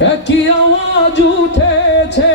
একই আওয়াজ উঠেছে,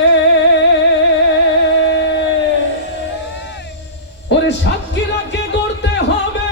ওরে সাতক্ষীরাকে গড়তে হবে,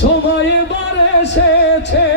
সময় এবার এসেছে।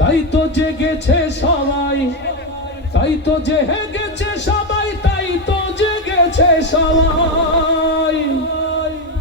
তাই তো জেগেছে সবাই, তাই তো জেগেছে সবাই, তাই তো জেগেছে সবাই,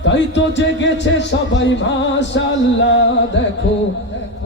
তাই তো জেগেছে সবাই। মাশাআল্লাহ দেখো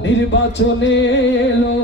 নির্বাচনে এলো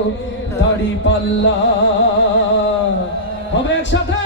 দাঁড়িপাল্লা, হবে একসাথে।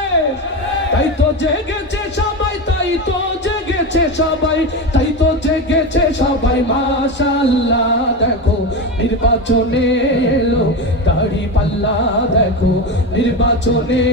তাই তো জেগেছে সবাই, তাই তো জেগেছে সবাই, তাই তো জেগেছে সবাই। মাশাআল্লাহ দেখো নির্বাচনে এলো দাঁড়িপাল্লা, দেখো নির্বাচনে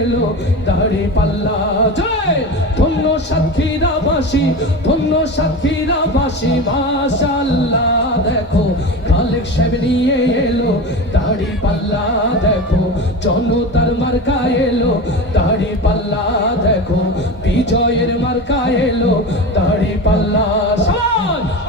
এলো দাঁড়িপাল্লা। জয় ধন্য সাতক্ষীরাবাসী, ধন্য সাতক্ষীরাবাসী। মাশাআল্লাহ দেখো খালেক সাহেব নিয়ে এলো দাঁড়িপাল্লা, দেখো জনতার মার্কা এলো দাঁড়িপাল্লা, দেখো বিজয়ের মার্কা এলো দাঁড়িপাল্লা।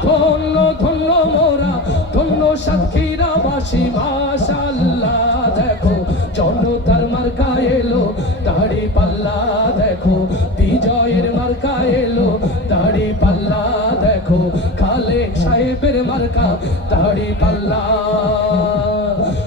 ধন্য ধন্য মোরা, ধন্য সাতক্ষীরাবাসী। মাশাআল্লাহ দেখো জনতার মার্কা এলো দাঁড়িপাল্লা, দেখো বিজয়ের মার্কা এলো দাঁড়িপাল্লা, দেখো খালেক সাহেবের মার্কা দাঁড়িপাল্লা।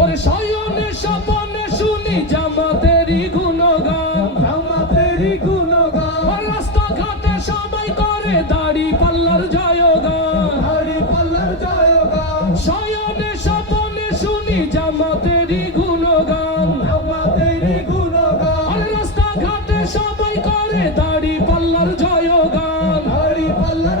ওরে শয়নে স্বপনে শুনি জামাতেরই গুণগান, জামাতেরই গুণগান। রাস্তাঘাটে সবাই করে দাঁড়িপাল্লার জয়গান, দাঁড়িপাল্লার জয়গান। শয়নে স্বপনে শুনি জামাতেরই গুণগান, জামাতেরই গুণগান। রাস্তাঘাটে সবাই করে দাঁড়িপাল্লার জয়গান, দাঁড়িপাল্লার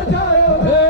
জয়গান।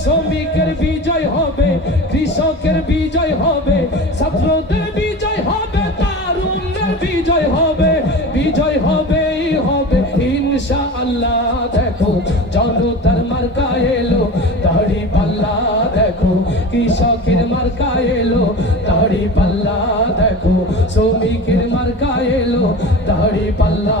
শ্রমিকের বিজয় হবে, কৃষকের বিজয় হবে, ছাত্রদের বিজয় হবে, তারুণ্যের বিজয় হবে, বিজয় হবেই হবে ইনশাআল্লাহ। দেখো জনতার মার্কা এলো দাঁড়িপাল্লা, দেখো কৃষকের মার্কা এলো দাঁড়িপাল্লা, দেখো শ্রমিকের মার্কা এলো দাঁড়িপাল্লা।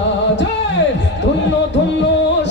জয় ধন্য ধন্য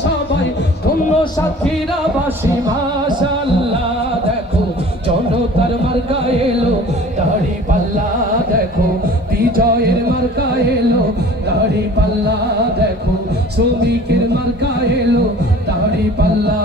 সবাই, ধন্য সাতক্ষীরাবাসী। মাশাআল্লাহ দেখো জনতার মার্কা এলো দাঁড়িপাল্লা, দেখো বিজয়ের মার্কা এলো দাঁড়িপাল্লা, দেখো শ্রমিকের মার্কা এলো দাঁড়িপাল্লা।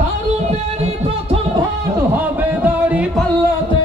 তারুণ্যেরই প্রথম ভোট হবে দাঁড়িপাল্লাতে,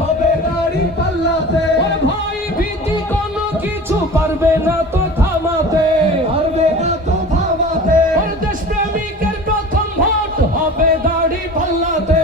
হবে দাঁড়িপাল্লাতে। ভাই ভীতি কোনো কিছু পারবে না তো থামাতে, পারবে না তো থামাতে। দেশপ্রেমিকের প্রথম ভোট হবে দাঁড়িপাল্লাতে,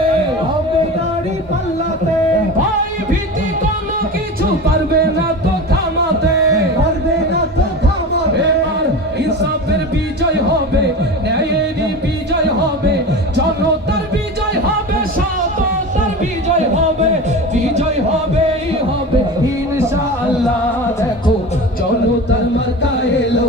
হবে দাঁড়িপাল্লাতে। ভাই ভীতি কোনো কিছু পারবে না তো থামাতে, পারবে না তো থামাতে। এবার ইনসাফের বিজয় হবে, ন্যায়েরই বিজয় হবে, জনতার বিজয় হবে, সততার বিজয় হবে, বিজয় হবেই হবে ইনশাআল্লাহ। দেখো জনতার মার্কা এলো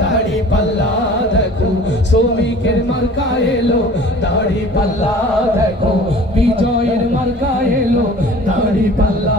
দাঁড়িপাল্লা, দেখো শ্রমিকের মার্কা এলো দাঁড়িপাল্লা, দেখো বিজয়ের মার্কা এলো দাঁড়িপাল্লা।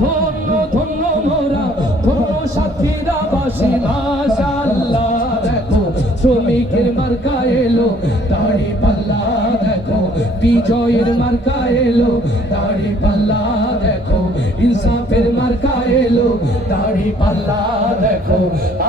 ধন্য ধন্য মোরা, ধন্য সাতক্ষীরাবাসী। মাশাআল্লাহ দেখো শ্রমিকের মার্কা এলো দাঁড়িপাল্লা, দেখো বিজয়ের মার্কা এলো দাঁড়িপাল্লা, দেখো ইনসাফের মার্কা এলো দাঁড়িপাল্লা, দেখো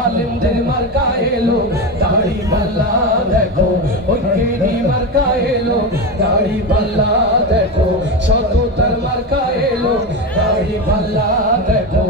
আলেমদের মার্কা এলো দাঁড়িপাল্লা, দেখো ঐক্যেরই মার্কা এলো দাঁড়িপাল্লা, দেখো সততার মার্কা এলো দাঁড়িপাল্লা, দেখো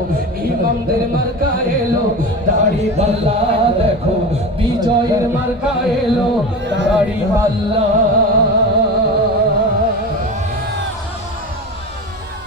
ইমামদের মার্কা এলো দাঁড়িপাল্লা, দেখো বিজয়ের মার্কা এলো দাঁড়িপাল্লা।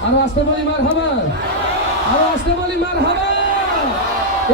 আরো আসতে বলি মারহাবা, আরো আসতে বলি মারহাবা।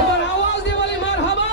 এবার আওয়াজ দিয়ে বলি মারহাবা।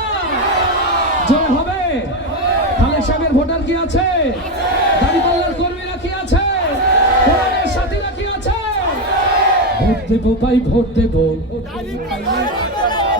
জোরে হবে। খালেক সাহেবের ভোটার কি আছে? দাঁড়িপাল্লার কর্মীরা কি আছে? কোরআনের সাথীরা কি আছে? ভোট দেবো ভাই, ভোট দেবো।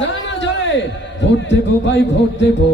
না না জোরে ভোট দেবো ভাই, ভোট দেবো।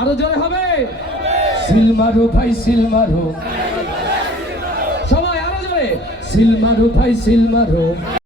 আরো জোরে হবে। সিল মারো ভাই, সিল মারো। সবাই আরো জোরে সিল মারো ভাই, সিল মারো।